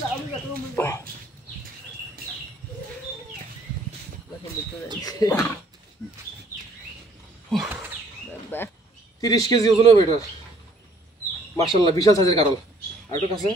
বাবা 30 কেজি ওজন হবে এটার মাশাআল্লাহ বিশাল সাইজের কাঁঠাল আর একটু কাছে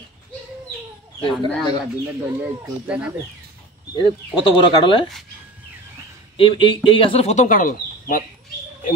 কত বড় কাঁঠাল এই গাছের প্রথম কাঁঠাল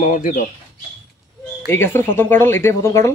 মামার দিয়ে দাও এই গাছের প্রথম কাঁঠাল এটাই প্রথম কাঁঠাল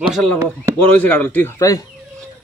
মাশাআল্লাহ বড় হয়েছে কাঁঠাল প্রায়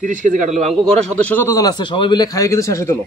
30 কেজি কাঁঠাল আমাকে ঘরের সদস্য যতজন আছে সবাই মিলে খাইয়ে কিন্তু শেষ হইতো না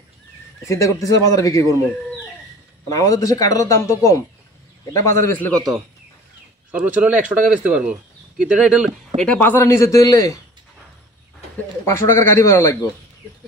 চিন্তা করতেছে বাজারে বিক্রি করবো মানে আমাদের দেশে কাঁঠালের দাম তো কম এটা বাজারে বেচলে কত সর্বোচ্চ হলে 100 টাকা বেচতে পারবো কিন্তু এটা বাজারে নিয়ে যেতে হইলে 500 টাকার গাড়ি ভাড়া লাগবে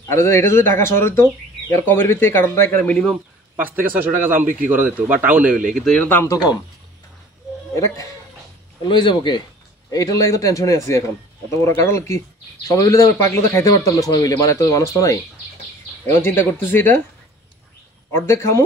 আর এটা যদি ঢাকা শহর হইতো এর কমের ভিত্তিতে কাঁঠালটা একটা মিনিমাম 5 থেকে 600 টাকা দাম বিক্রি করা যেত বা টাউনে হইলে কিন্তু এটার দাম তো কম এটা লয়ে যাবো কে এইটার লাগে তো টেনশনে আছি এখন এত বড় কাঁঠাল কি সবাই মিলে পাকলে তো খাইতে পারতাম না সবাই মিলে মানে এত মানুষ তো নাই এখন চিন্তা করতেছি এটা অর্ধেক খামু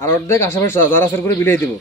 আর অর্ধেক আশেপাশে যারা আসার করে বিলিয়ে দিব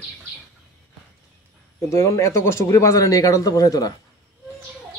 কিন্তু এখন এত কষ্ট করে বাজারে নিয়ে কাঁঠাল তো বসাইতো না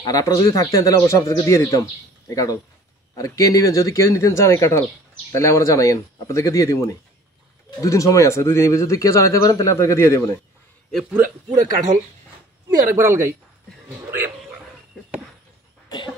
আর আপনারা যদি থাকতেন তাহলে অবশ্যই আপনাদেরকে দিয়ে দিতাম এই কাঁঠাল আর কে নেবেন যদি কেউ নিতেন চান এই কাঁঠাল তাহলে আমরা জানাইন আপনাদেরকে দিয়ে দিব নি 2 দিন সময় আছে 2 দিন যদি কেউ জানাইতে পারেন তাহলে আপনাদেরকে দিয়ে দেবো না এই পুরো কাঁঠাল আমি আরেকবার আলগাই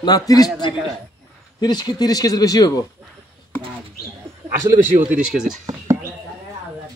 না 30 কেজির বেশি হইব আসলে বেশি হবো 30 কেজির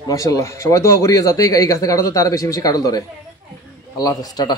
মাশাআল্লাহ সবাই দোয়া করিয়ে যাতে এই গাছে কাঁঠাল তারা বেশি বেশি কাঁঠাল ধরে আল্লাহ হাফেজ টাটা